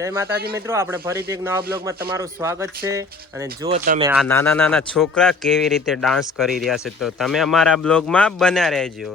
જય માતાજી મિત્રો, આપણે ફરીથી એક નવા બ્લોગમાં તમારું સ્વાગત છે। અને જો તમે આ નાના નાના છોકરા કેવી રીતે ડાન્સ કરી રહ્યા છે, તો તમે અમારા બ્લોગમાં બન્યા રહેજો।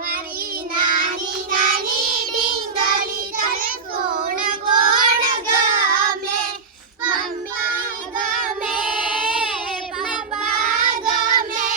મારી નાની નાની ડીંગલી તને કોણ કોણ ગમે? મમ્મી ગમે, પપ્પા ગમે,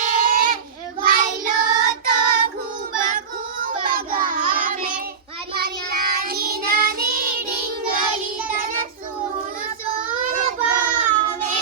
ભાઈલો તો ખૂબ ખૂબ ગમે। મારી નાની નાની ડીંગલી તને શું શું ભાવે?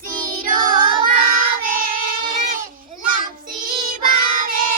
શીરો ભાવે, લાપસી ભાવે,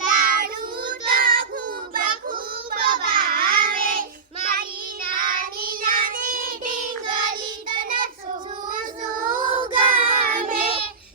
લાડુ તો ખૂબ ખૂબ ભાવે। મારી નાની નાની ડીંગલી તને શું શું ગમે?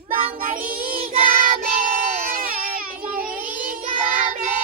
બંગડી ગમે, ઢીંગલી ગમે,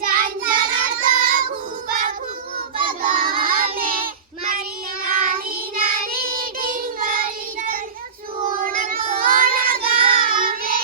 ઝાંઝરા તો ખૂબ ખૂબ ગમે। મારી નાની નાની ડીંગલી તને શું કોણ ગમે?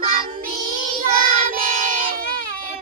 મમ્મી ગમે,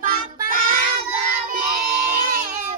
પપ્પા ગમે,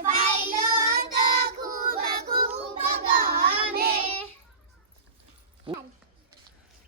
ભાઈલો તો ખૂબ ખૂબ ગમે।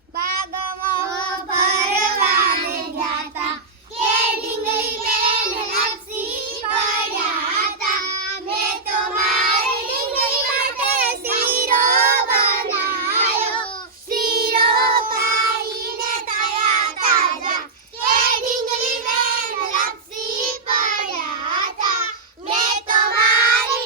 બાગમાં ફરવાને જાતા કે ડીંગલી બેન લાપસી પડ્યા તા। મેં તો મારી ડીંગલી માટે શીરો બનાયો, શીરો ખાઈને થયા તાજા કે ડીંગલી બેન લાપસી પડ્યા તા। મેં તો મારી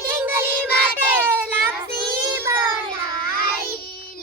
ડીંગલી માટે લાપસી બનાઈ,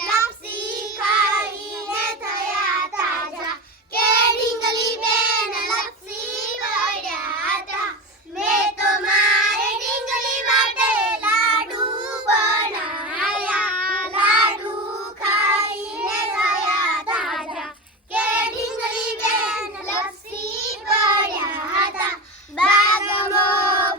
લાપસી ખાઈને થયા તાજા કે ડીંગલી બેન લાપસી પડ્યા તા। મેં તો મારી ડીંગલી માટે લાડુ બનાયા, લાડુ ખાઈને થયા તાજા કે ડીંગલી બેન લાપસી પડ્યા તા। બાગમાં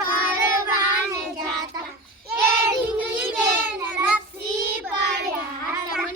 ફરવાને જાતા કે ડીંગલી બેન લાપસી પડ્યા તા।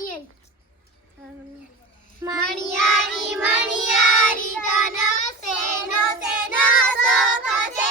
મણિયારી મણિયારી તને શેનો શેનો શોખ છે?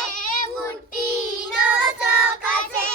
બુટ્ટીનો શોખ છે,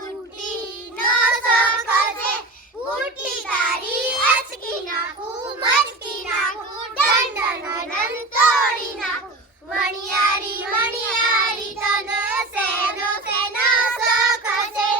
બુટ્ટીનો શોખ છે। બુટ્ટી તારી અચકી નાખું, મચકી નાખું, દંડન તોડી નાખું। મણિયારી મણિયારી તને શેનો શેનો શોખ છે?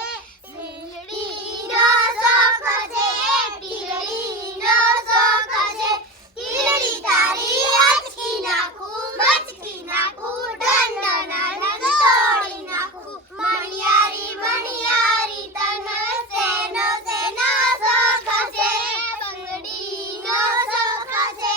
ટીલડીનો શોખ છે, ટીલડીનો શોખ છે। ટીલડી તારી અચકી નાખું, મચકી નાખું, દંડન તોડી નાખું। મણિયારી મણિયારી તને શેનો શેનો શોખ છે? બંગડીનો શોખ છે,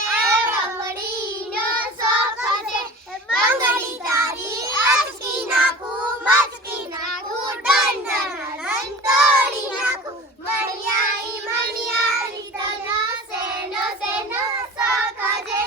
બંગડીનો શોખ છે। બંગડી તારી અચકી નાખું, મચકી નાખું, દંડન તોડી નાખું। મણિયારી મણિયારી તને શેનો શેનો શોખ છે?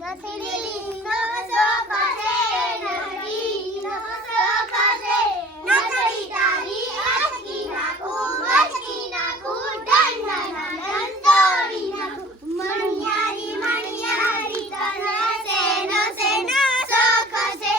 નથડીનો શોખ છે, નથડીનો શોખ છે। નથડી તારી અચકી નાખું, મચકી નાખું, દંડન તોડી નાખું। મણિયારી મણિયારી તને શેનો શેનો શોખ છે?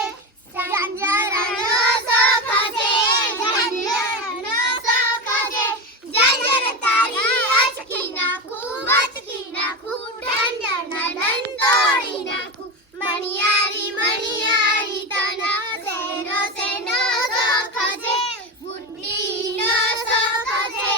ઝાંઝરાનો શોખ છે, ઝાંઝરાનો શોખ છે। ઝાંઝર તારી અચકી નાખું, મચકી નાખું, દંડન તોડી નાખું। મણિયારી મણિયારી તને શેનો શેનો શોખ છે? બુટ્ટીનો શોખ છે,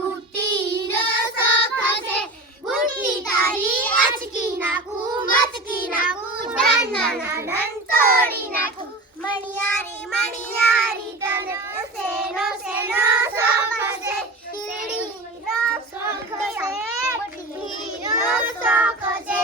બુટ્ટીનો શોખ છે। બુટ્ટી તારી અચકી નાખું, મચકી નાખું, દંડન તોડી નાખું। મણિયારી મણિયારી તને શેનો શેનો શોખ છે? ટીલડીનો શોખ છે, બુટ્ટીનો શોખ છે।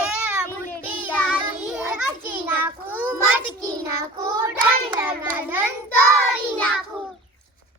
બુટ્ટી તારી અચકી નાખું, મચકી નાખું, દંડન તોડી નાખું।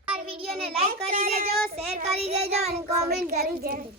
આ વિડિયોને લાઈક કરી દેજો, શેર કરી દેજો અને કોમેન્ટ કરી દેજો।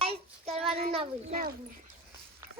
લાઈક કરવાનું ના ભૂલતા।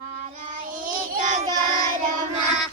મારા એક ઘરમાં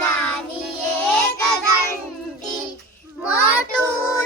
નાની એક ઘંટી, મોટું